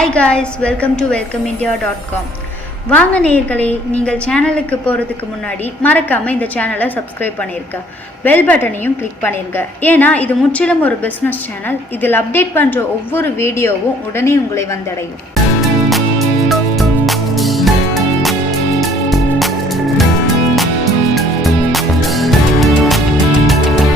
Hi guys, welcome to welcomeindia.com. வாங்க நேயர்களே, நீங்கள் சேனலுக்கு போகிறதுக்கு முன்னாடி மறக்காமல் இந்த சேனலை சப்ஸ்கிரைப் பண்ணியிருக்க, பெல் பட்டனையும் கிளிக் பண்ணிருங்க. ஏன்னா இது முற்றிலும் ஒரு பிஸ்னஸ் சேனல். இதில் அப்டேட் பண்ணுற ஒவ்வொரு வீடியோவும் உடனே உங்களை வந்தடையும்.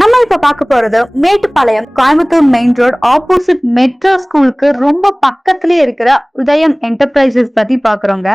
நம்ம இப்ப பார்க்க போறது Mettupalayam, Coimbatore main road opposite metro ஸ்கூலுக்கு ரொம்ப பக்கத்திலே இருக்கிற உதயம் என்டர்பிரைசஸ் பத்தி பாக்குறோங்க.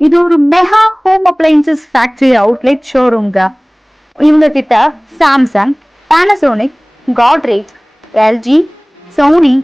இது ஒரு mega home appliances factory outlet ஷோரூம்ங்க. இவங்க கிட்ட Samsung, Panasonic, Godrej, LG, Sony,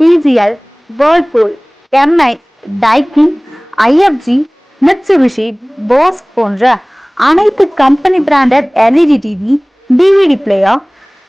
TCL, Whirlpool, Mi, Daikin, IFB, Mitsubishi, Bose போன்ற அனைத்து company branded LED TV, DVD player,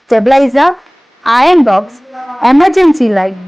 stabiliser, iron box, emergency light,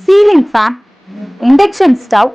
ceiling fan, induction stove,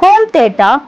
home theatre,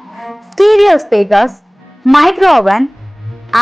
stereo speakers, micro oven,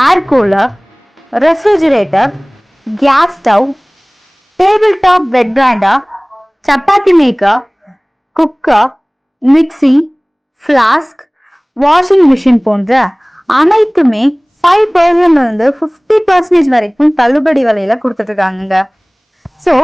air cooler, refrigerator, gas stove, table top wet grinder, chapati maker, cooker, mixie, flask, washing machine போன்ற அனைத்துமே 5% 50% வரைக்கும் தள்ளுபடி விலையில கொடுத்துட்டு இருக்காங்க. So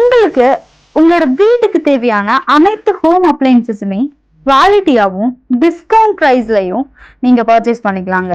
உங்களுக்கு உங்களோட வீட்டுக்கு தேவையான அனைத்து ஹோம் அப்ளையன்சஸுமே குவாலிட்டியாகவும் டிஸ்கவுண்ட் ப்ரைஸ்லையும் நீங்க பர்ச்சேஸ் பண்ணிக்கலாங்க.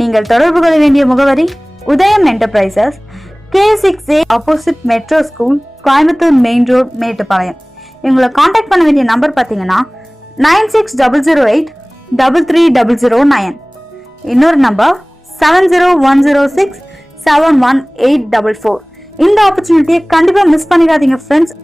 நீங்கள் தொடர்பு கொள்ள வேண்டிய முகவரி உதயம் enterprises, K6A opposite metro school, Coimbatore main road, Mettupalayam. இவங்களை காண்டாக்ட் பண்ண வேண்டிய நம்பர் பார்த்தீங்கன்னா 9600833009. இன்னொரு நம்பர் 7010671844. இந்த ஆப்பர்ச்சுனிட்டியை கண்டிப்பா மிஸ் பண்ணிடாதீங்க ஃப்ரெண்ட்ஸ்.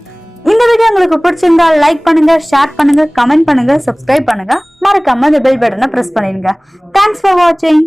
இந்த வீடியோ உங்களுக்கு பிடிச்சிருந்தா லைக் பண்ணுங்க, ஷேர் பண்ணுங்க, கமெண்ட் பண்ணுங்க, சப்ஸ்கிரைப் பண்ணுங்க. மறக்காம அந்த பெல் பட்டனை பிரஸ் பண்ணிடுங்க. தேங்க்ஸ் ஃபார் வாட்சிங்.